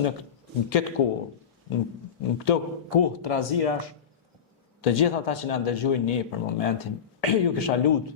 në këtë kohë, në këto kohë të razirash, të gjithë ata që na dëgjojnë ne për momentin, ju kisha lutë,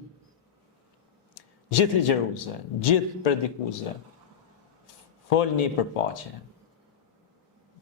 gjithë ligjeruese, gjithë predikuese, folni për paqe,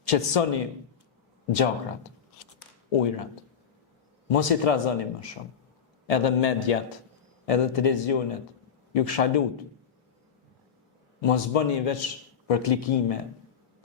qetësoni gjakrat, ujrat, mos i trazoni më shumë, edhe mediat, edhe televizionet, ju kisha lutë, mos bëni veç për klikime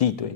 tituj,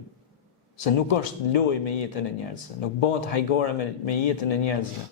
se nuk është lojë me jetën e njerëzve, nuk bëhet hajgore me jetën e njerëzve,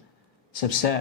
sepse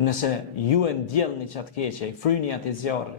nëse ju e ndjellni qatë keqe, i fryni ati zjarri,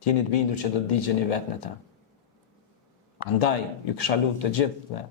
t'jeni të bindur që do të digjeni vetë në ta. Andaj, ju kisha lutë të gjithë dhe,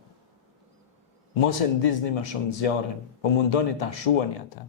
mos e ndizni më shumë zjarrin, po mundoni ta shuani atë.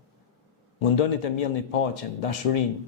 Mundoni të mjellni paqen, dashurinë,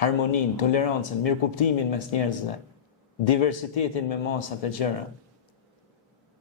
harmoninë, tolerancën, mirëkuptimin mes njerëzve, diversitetin me masa të gjëra.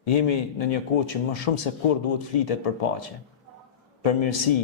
Jemi në një kohë që më shumë se kur duhet flitet për paqe, për mirësi,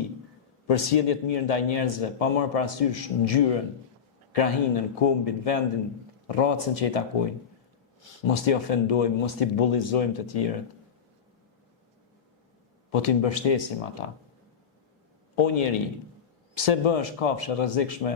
për sjellje të mirë ndaj njerëzve, pa marrë parasysh ngjyrën, krahinën, kombin, vendin, racën që i takojnë. Mos t'i ofendojmë, mos t'i bullizojmë të tjerët, po t'i mbështesim ata. O njeri, pse bëhesh kafshë rrezikshme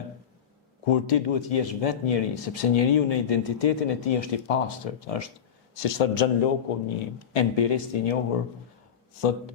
kur ti duhet jesh vetë njeri, sepse njeriu në identitetin e tij është i pastërt, është, siç thot John Locke, një empirist i njohur, thot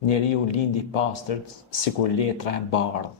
njeriu lind i pastërt sikur letra e bardhë.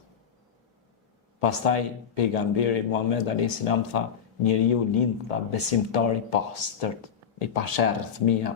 Pastaj pejgamberi Muhammed alayhis salam tha, njeriu lind tha besimtar i pastërt, i pasherr fëmia.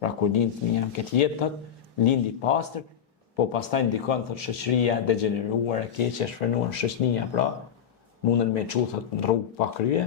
Pra kur lind fëmia në këtë jetë, thot, lind i pastërt, po pastaj ndikon thot shoqëria e degeneruar, e keqe, e shfrenuar shoqënia, pra munden me çuthet në rrugë pa krye,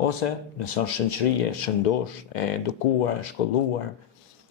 ose nëse është shoqëri e shëndosh, e edukuar, e shkolluar,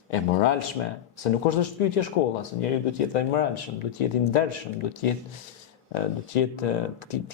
e moralshme, se nuk është vetëm pyetje shkolla, se njeriu duhet të jetë i moralshëm, duhet të jetë i ndershëm, duhet të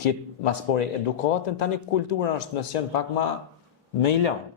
jetë maspore edukatën, tani kultura është nosion pak më i lartë.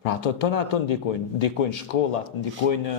Pra ato ndikojnë shkollat, ndikojnë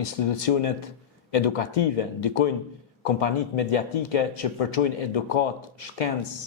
institucionet edukative, ndikojnë kompanitë mediatike që përçojnë edukat, shkencë,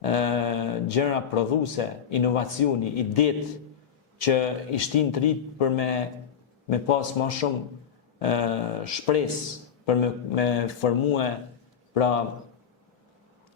gjëra prodhuese, inovacioni, idetë që i shtin të rit për me pas më shumë shpresë, për me formue pra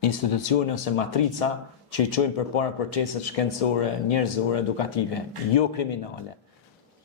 institucione ose matrica që i çojnë përpara proceset shkencore, njerëzore, edukative, jo kriminale,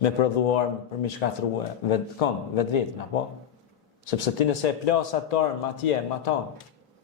me prodhu armë për me shkatrue vetvetën, apo? Sepse ti nëse e plas atë armë atje, ma ta,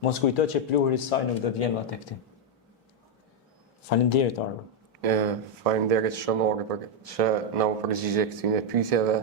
mos kujto që pluhuri saj nuk do të vjen atë këti. Faleminderit Argo. Faleminderit shumë Argo për që na u përgjigje këtyre pyetjeve.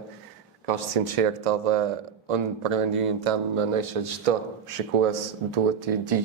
Ka është sinqerta dhe unë për mendimin tim mendoj që çdo shikues duhet të di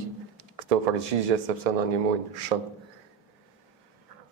këto përgjigje sepse na ndihmojnë shumë.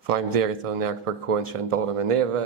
Faleminderit edhe për kohën që ndodhe me neve.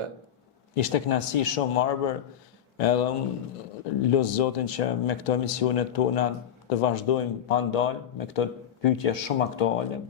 Ishte kënaqësi shumë Arbër, edhe unë lutë Zotin që me këto emisionet tona të vazhdojmë pa ndalë me këto pyetje shumë aktuale,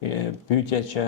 pyetje që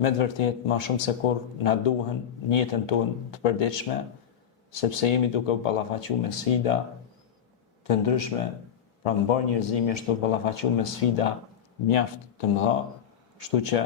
me të vërtet ma shumë se kur na duhen në jetën tonë të përditshme, sepse jemi duke u ballafaqur me sfida të ndryshme, pra mbar njerëzimi është u ballafaqur me sfida mjaft të mëdha, kështu që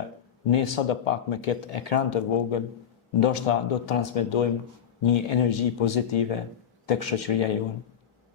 ne sadopak me këtë ekran të vogël, ndoshta do të transmetojmë një energji pozitive tek shoqëria jonë,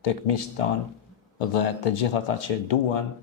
tek miqtë tanë dhe të gjithë ata që e duan,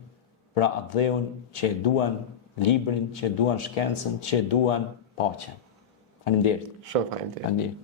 pra dheun, që e duan librin, që e duan shkencën, që e duan paqen. Faleminderit. Shumë faleminderit.